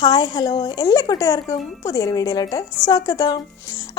Hi hello എല്ലാ കൂട്ടുകാർക്കും പുതിയൊരു വീഡിയോയിലോട്ട് സ്വാഗതം.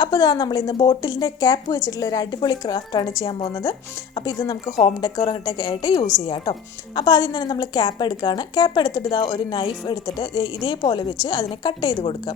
അപ്പോൾ നമ്മൾ ഇന്ന് ബോട്ടിലിൻ്റെ ക്യാപ്പ് വെച്ചിട്ടുള്ള ഒരു അടിപൊളി ക്രാഫ്റ്റാണ് ചെയ്യാൻ പോകുന്നത്. അപ്പോൾ ഇത് നമുക്ക് ഹോം ഡെക്കോറൊക്കെ ആയിട്ട് യൂസ് ചെയ്യാം കേട്ടോ. അപ്പോൾ ആദ്യം തന്നെ നമ്മൾ ക്യാപ്പ് എടുക്കുകയാണ്. ക്യാപ്പ് എടുത്തിട്ട് ഒരു നൈഫ് എടുത്തിട്ട് ഇതേപോലെ വെച്ച് അതിനെ കട്ട് ചെയ്ത് കൊടുക്കുക.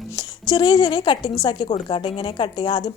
ചെറിയ ചെറിയ കട്ടിങ്സ് ആക്കി കൊടുക്കുക കേട്ടോ. ഇങ്ങനെ കട്ട് ചെയ്യുക. ആദ്യം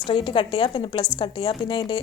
സ്ട്രെയിറ്റ് കട്ട് ചെയ്യുക, പിന്നെ പ്ലസ് കട്ട് ചെയ്യുക, പിന്നെ അതിൻ്റെ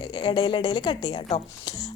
ഇടയിൽ കട്ട് ചെയ്യുക കേട്ടോ.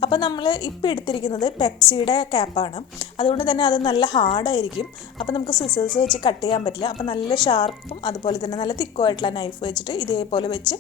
അപ്പോൾ നമ്മൾ ഇപ്പോൾ എടുത്തിരിക്കുന്നത് പെപ്സിയുടെ ക്യാപ്പാണ്. അതുകൊണ്ട് തന്നെ അത് നല്ല ഹാർഡായിരിക്കും. അപ്പോൾ നമുക്ക് സിസേഴ്സ് വെച്ച് കട്ട് ചെയ്യാൻ പറ്റില്ല. അപ്പോൾ നല്ല ഷാർപ്പും അതുപോലെ തന്നെ നല്ല തിക്കുമായിട്ടുള്ള നൈഫ് വെച്ചിട്ട് ഇതേപോലെ വെച്ച്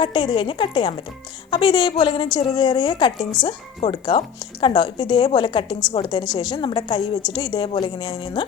കട്ട് ചെയ്ത് കഴിഞ്ഞാൽ കട്ട് ചെയ്യാൻ പറ്റും. അപ്പോൾ ഇതേപോലെ ഇങ്ങനെ ചെറിയ ചെറിയ കട്ടിങ്സ് കൊടുക്കാം. കണ്ടോ? ഇപ്പോൾ ഇതേപോലെ കട്ടിങ്സ് കൊടുത്തതിന് ശേഷം നമ്മുടെ കൈ വെച്ചിട്ട് ഇതേപോലെ ഇങ്ങനെ അതിനൊന്ന്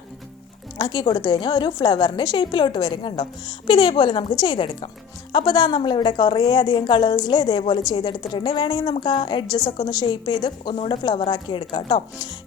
ആക്കി കൊടുത്തു കഴിഞ്ഞാൽ ഒരു ഫ്ലവറിൻ്റെ ഷേപ്പിലോട്ട് വരും. കണ്ടോ? അപ്പോൾ ഇതേപോലെ നമുക്ക് ചെയ്തെടുക്കാം. അപ്പോൾ നമ്മളിവിടെ കുറേ അധികം കളേഴ്സിൽ ഇതേപോലെ ചെയ്തെടുത്തിട്ടുണ്ട്. വേണമെങ്കിൽ നമുക്ക് ആ എഡ്ജസൊക്കെ ഒന്ന് ഷേപ്പ് ചെയ്ത് ഒന്നുകൂടെ ഫ്ലവർ ആക്കി എടുക്കാം കേട്ടോ.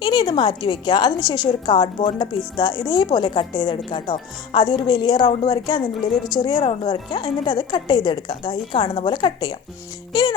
ഇനി ഇത് മാറ്റി വയ്ക്കുക. അതിനുശേഷം ഒരു കാർഡ്ബോർഡിൻ്റെ പീസ് ഇതേപോലെ കട്ട് ചെയ്തെടുക്കുക കേട്ടോ. ആദ്യം ഒരു വലിയ റൗണ്ട് വരയ്ക്കുക, അതിൻ്റെ ഉള്ളിൽ ഒരു ചെറിയ റൗണ്ട് വരയ്ക്കുക, എന്നിട്ട് അത് കട്ട് ചെയ്തെടുക്കുക. ഈ കാണുന്ന പോലെ കട്ട് ചെയ്യാം. ഇനി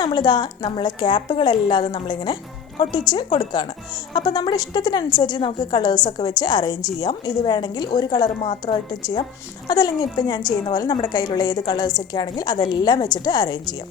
നമ്മളെ ക്യാപ്പുകളെല്ലാം നമ്മളിങ്ങനെ ഒട്ടിച്ച് കൊടുക്കുകയാണ്. അപ്പോൾ നമ്മുടെ ഇഷ്ടത്തിനനുസരിച്ച് നമുക്ക് കളേഴ്സൊക്കെ വെച്ച് അറേഞ്ച് ചെയ്യാം. ഇത് വേണമെങ്കിൽ ഒരു കളർ മാത്രമായിട്ട് ചെയ്യാം. അതല്ലെങ്കിൽ ഇപ്പം ഞാൻ ചെയ്യുന്ന പോലെ നമ്മുടെ കയ്യിലുള്ള ഏത് കളേഴ്സൊക്കെ ആണെങ്കിൽ അതെല്ലാം വെച്ചിട്ട് അറേഞ്ച് ചെയ്യാം.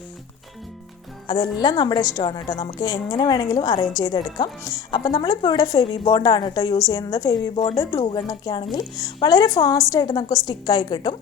അതെല്ലാം നമ്മുടെ ഇഷ്ടമാണ് കേട്ടോ. നമുക്ക് എങ്ങനെ വേണമെങ്കിലും അറേഞ്ച് ചെയ്തെടുക്കാം. അപ്പം നമ്മളിപ്പോൾ ഇവിടെ ഫെവി ബോണ്ടാണ് കേട്ടോ യൂസ് ചെയ്യുന്നത്. ഫെവി ബോണ്ട് ഗ്ലൂ ഗണ്ണൊക്കെ ആണെങ്കിൽ വളരെ ഫാസ്റ്റായിട്ട് നമുക്ക് സ്റ്റിക്കായി കിട്ടും.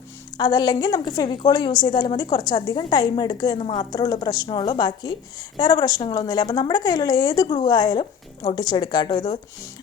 അതല്ലെങ്കിൽ നമുക്ക് ഫെവിക്കോൾ യൂസ് ചെയ്താലും മതി. കുറച്ചധികം ടൈം എടുക്കുക എന്ന് മാത്രമേ ഉള്ളൂ പ്രശ്നമുള്ളൂ. ബാക്കി വേറെ പ്രശ്നങ്ങളൊന്നുമില്ല. അപ്പം നമ്മുടെ കയ്യിലുള്ള ഏത് ഗ്ലൂ ആയാലും ഒട്ടിച്ചെടുക്കാം കേട്ടോ ഇത്.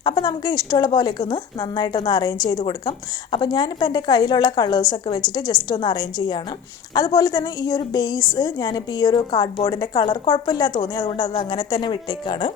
അപ്പം നമുക്ക് ഇഷ്ടമുള്ള പോലെയൊക്കെ ഒന്ന് നന്നായിട്ടൊന്ന് അറേഞ്ച് ചെയ്ത് കൊടുക്കാം. അപ്പം ഞാനിപ്പോൾ എൻ്റെ കയ്യിലുള്ള കളേഴ്സൊക്കെ വെച്ചിട്ട് ജസ്റ്റ് ഒന്ന് അറേഞ്ച് ചെയ്യുകയാണ്. അതുപോലെ തന്നെ ഈ ഒരു ബേസ് ഞാനിപ്പോൾ ഈ ഒരു കാർഡ്ബോർഡിൻ്റെ കളർ കുഴപ്പമില്ല തോന്നി, അതുകൊണ്ട് അത് അങ്ങനെ തന്നെ വിട്ടേക്കാണ്.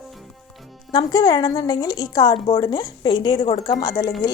നമുക്ക് വേണമെന്നുണ്ടെങ്കിൽ ഈ കാർഡ്ബോർഡിന് പെയിൻറ്റ് ചെയ്ത് കൊടുക്കാം. അതല്ലെങ്കിൽ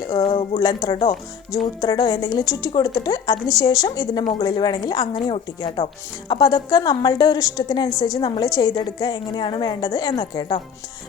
വുള്ളൻ ത്രെഡോ ജൂട്ട് ത്രെഡോ എന്തെങ്കിലും ചുറ്റി കൊടുത്തിട്ട് അതിന് ശേഷം ഇതിൻ്റെ മുകളിൽ വേണമെങ്കിൽ അങ്ങനെ ഒട്ടിക്കുക കേട്ടോ. അപ്പോൾ അതൊക്കെ നമ്മളുടെ ഒരു ഇഷ്ടത്തിനനുസരിച്ച് നമ്മൾ ചെയ്തെടുക്കുക എങ്ങനെയാണ് വേണ്ടത് എന്നൊക്കെ കേട്ടോ.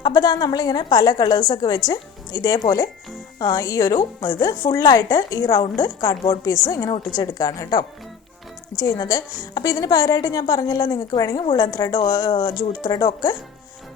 അപ്പോൾ നമ്മളിങ്ങനെ പല കളേഴ്സൊക്കെ വെച്ച് ഇതേപോലെ ഈ ഒരു ഇത് ഫുള്ളായിട്ട് ഈ റൗണ്ട് കാർഡ്ബോർഡ് പീസ് ഇങ്ങനെ ഒട്ടിച്ചെടുക്കുകയാണ് കേട്ടോ ചെയ്യുന്നത്. അപ്പോൾ ഇതിന് പകരമായിട്ട് ഞാൻ പറഞ്ഞല്ലോ, നിങ്ങൾക്ക് വേണമെങ്കിൽ വുള്ളൻ ത്രെഡോ ജൂട്ട് ത്രെഡോ ഒക്കെ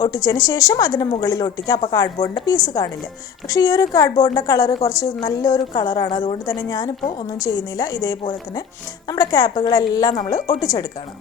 ഒട്ടിച്ചതിന് ശേഷം അതിന് മുകളിൽ ഒട്ടിക്കുക. അപ്പോൾ കാർഡ്ബോർഡിൻ്റെ പീസ് കാണില്ല. പക്ഷേ ഈ ഒരു കാർഡ്ബോർഡിൻ്റെ കളറ് കുറച്ച് നല്ലൊരു കളറാണ്. അതുകൊണ്ട് തന്നെ ഞാനിപ്പോൾ ഒന്നും ചെയ്യുന്നില്ല. ഇതേപോലെ തന്നെ നമ്മുടെ ക്യാപ്പുകളെല്ലാം നമ്മൾ ഒട്ടിച്ചെടുക്കുകയാണ്.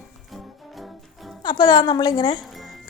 അപ്പോൾ നമ്മളിങ്ങനെ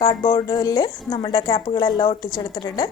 കാർഡ്ബോർഡിൽ നമ്മുടെ ക്യാപ്പുകളെല്ലാം ഒട്ടിച്ചെടുത്തിട്ടുണ്ട്.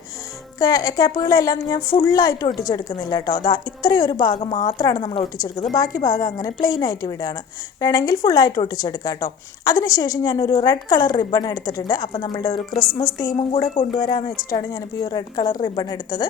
ക്യാപ്പുകളെല്ലാം ഞാൻ ഫുള്ളായിട്ട് ഒട്ടിച്ചെടുക്കുന്നില്ല കേട്ടോ. ഇത്രയും ഒരു ഭാഗം മാത്രമാണ് നമ്മൾ ഒട്ടിച്ചെടുക്കുന്നത്. ബാക്കി ഭാഗം അങ്ങനെ പ്ലെയിൻ ആയിട്ട് വിടുകയാണ്. വേണമെങ്കിൽ ഫുള്ളായിട്ട് ഒട്ടിച്ചെടുക്കാം കേട്ടോ. അതിനുശേഷം ഞാനൊരു റെഡ് കളർ റിബൺ എടുത്തിട്ടുണ്ട്. അപ്പോൾ നമ്മളുടെ ഒരു ക്രിസ്മസ് തീമും കൂടെ കൊണ്ടുവരാമെന്ന് വെച്ചിട്ടാണ് ഞാനിപ്പോൾ ഈ റെഡ് കളർ റിബൺ എടുത്തത്.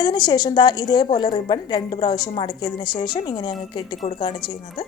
ഇതിന് ശേഷം ഇതേപോലെ റിബൺ 2 പ്രാവശ്യം മടക്കിയതിന് ശേഷം ഇങ്ങനെ അങ്ങ് കെട്ടിക്കൊടുക്കുകയാണ് ചെയ്യുന്നത്.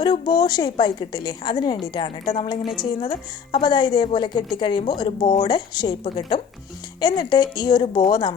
ഒരു ബോ ഷേപ്പായി കിട്ടില്ലേ, അതിന് വേണ്ടിയിട്ടാണ് കേട്ടോ നമ്മളിങ്ങനെ ചെയ്യുന്നത്. അപ്പോൾ ഇതേപോലെ കെട്ടിക്കഴിയുമ്പോൾ ഒരു ബോയുടെ ഷേപ്പ് കിട്ടും. എന്നിട്ട് ഈ ഒരു ബോ നമ്മൾ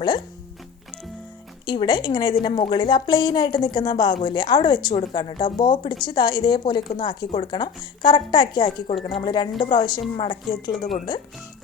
ഇവിടെ ഇങ്ങനെ ഇതിൻ്റെ മുകളിൽ ആ പ്ലെയിനായിട്ട് നിൽക്കുന്ന ഭാഗമില്ലേ അവിടെ വെച്ച് കൊടുക്കണം കേട്ടോ. ബോ പിടിച്ച് ഇതേപോലെയൊക്കെ ഒന്ന് ആക്കി കൊടുക്കണം. കറക്റ്റാക്കി ആക്കി കൊടുക്കണം. നമ്മൾ 2 പ്രാവശ്യം മടക്കിയിട്ടുള്ളത് കൊണ്ട്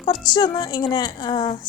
കുറച്ചൊന്ന് ഇങ്ങനെ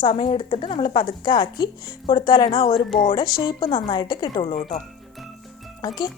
സമയം എടുത്തിട്ട് നമ്മൾ പതുക്കെ ആക്കി കൊടുത്താലാണ് ആ ഒരു ബോയുടെ ഷേപ്പ് നന്നായിട്ട് കിട്ടുള്ളൂ കേട്ടോ. ഓക്കെ.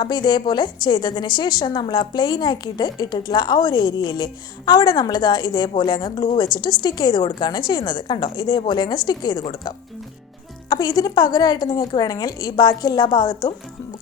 അപ്പോൾ ഇതേപോലെ ചെയ്തതിന് ശേഷം നമ്മൾ ആ പ്ലെയിൻ ആക്കിയിട്ട് ഇട്ടിട്ടുള്ള ആ ഒരു ഏരിയയില്ലേ അവിടെ നമ്മൾ ഇതേപോലെ അങ്ങ് ഗ്ലൂ വെച്ചിട്ട് സ്റ്റിക്ക് ചെയ്ത് കൊടുക്കുകയാണ് ചെയ്യുന്നത്. കണ്ടോ? ഇതേപോലെ അങ്ങ് സ്റ്റിക്ക് ചെയ്ത് കൊടുക്കാം. അപ്പോൾ ഇതിന് പകരമായിട്ട് നിങ്ങൾക്ക് വേണമെങ്കിൽ ഈ ബാക്കി എല്ലാ ഭാഗത്തും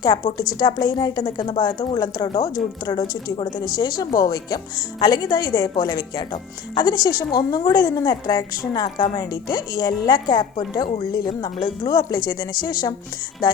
ക്യാപ്പ് ഒട്ടിച്ചിട്ട് ആ പ്ലെയിനായിട്ട് നിൽക്കുന്ന ഭാഗത്ത് വുള്ളൻ ത്രെഡോ ജൂട്ട് ത്രെഡോ ചുറ്റി കൊടുത്തതിന് ശേഷം ബോ വയ്ക്കാം. അല്ലെങ്കിൽ ഇതേപോലെ വെക്കാം കേട്ടോ. അതിനുശേഷം ഒന്നും കൂടെ ഇതിനൊന്ന് അട്രാക്ഷൻ ആക്കാൻ വേണ്ടിയിട്ട് ഈ എല്ലാ ക്യാപ്പിൻ്റെ ഉള്ളിലും നമ്മൾ ഗ്ലൂ അപ്ലൈ ചെയ്തതിന് ശേഷം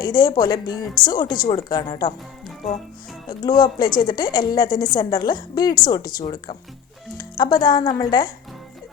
ഇതേപോലെ ബീഡ്സ് ഒട്ടിച്ചു കൊടുക്കുകയാണ് കേട്ടോ. അപ്പോൾ ഗ്ലൂ അപ്ലൈ ചെയ്തിട്ട് എല്ലാത്തിനും സെൻറ്ററിൽ ബീഡ്സ് ഒട്ടിച്ചു കൊടുക്കാം. അപ്പോൾ നമ്മളുടെ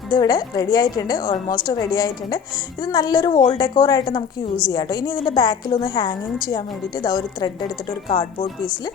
ഇതിവിടെ റെഡി ആയിട്ടുണ്ട്. ഓൾമോസ്റ്റ് റെഡി ആയിട്ടുണ്ട്. ഇത് നല്ലൊരു വോൾ ഡെക്കോറായിട്ട് നമുക്ക് യൂസ് ചെയ്യാം കേട്ടോ. ഇനി ഇതിൻ്റെ ബാക്കിലൊന്ന് ഹാങ്ങിങ് ചെയ്യാൻ വേണ്ടിയിട്ട് ഒരു ത്രെഡ് എടുത്തിട്ട് ഒരു കാർഡ്ബോർഡ് പീസിൽ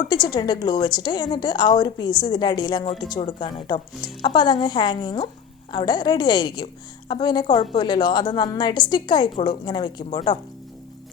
ഒട്ടിച്ചിട്ടുണ്ട് ഗ്ലൂ വെച്ചിട്ട്. എന്നിട്ട് ആ ഒരു പീസ് ഇതിൻ്റെ അടിയിൽ അങ്ങ് ഒട്ടിച്ച് കൊടുക്കുകയാണ് കേട്ടോ. അപ്പോൾ അതങ്ങ് ഹാങ്ങിങ്ങും അവിടെ റെഡി ആയിരിക്കും. അപ്പോൾ പിന്നെ കുഴപ്പമില്ലല്ലോ, അത് നന്നായിട്ട് സ്റ്റിക്ക് ആയിക്കോളും ഇങ്ങനെ വെക്കുമ്പോൾ കേട്ടോ.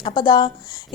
അപ്പോൾ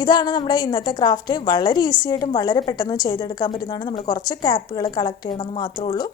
ഇതാണ് നമ്മുടെ ഇന്നത്തെ ക്രാഫ്റ്റ്. വളരെ ഈസിയായിട്ടും വളരെ പെട്ടെന്ന് ചെയ്തെടുക്കാൻ പറ്റുന്നതാണ്. നമ്മൾ കുറച്ച് ക്യാപ്പുകൾ കളക്ട് ചെയ്യണമെന്ന് മാത്രമേ ഉള്ളൂ.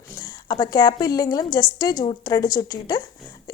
അപ്പോൾ ക്യാപ്പ് ഇല്ലെങ്കിലും ജസ്റ്റ് ജൂട്ട് ത്രെഡ് ചുറ്റിയിട്ട്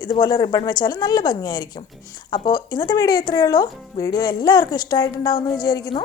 ഇതുപോലെ റിബൺ വെച്ചാൽ നല്ല ഭംഗിയായിരിക്കും. അപ്പോൾ ഇന്നത്തെ വീഡിയോ ഇത്രയേ ഉള്ളൂ. വീഡിയോ എല്ലാവർക്കും ഇഷ്ടമായിട്ടുണ്ടാവുമെന്ന് വിചാരിക്കുന്നു.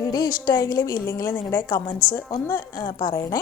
വീഡിയോ ഇഷ്ടമായെങ്കിലും ഇല്ലെങ്കിലും നിങ്ങളുടെ കമൻസ് ഒന്ന് പറയണേ.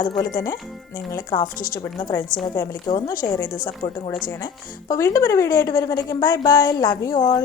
അതുപോലെ തന്നെ നിങ്ങൾ ക്രാഫ്റ്റ് ഇഷ്ടപ്പെടുന്ന ഫ്രണ്ട്സിനോ ഫാമിലിക്കോ ഒന്ന് ഷെയർ ചെയ്ത് സപ്പോർട്ടും കൂടെ ചെയ്യണേ. അപ്പോൾ വീണ്ടും ഒരു വീഡിയോ ആയിട്ട് വരുമ്പോഴേക്കും bye bye. Love you all.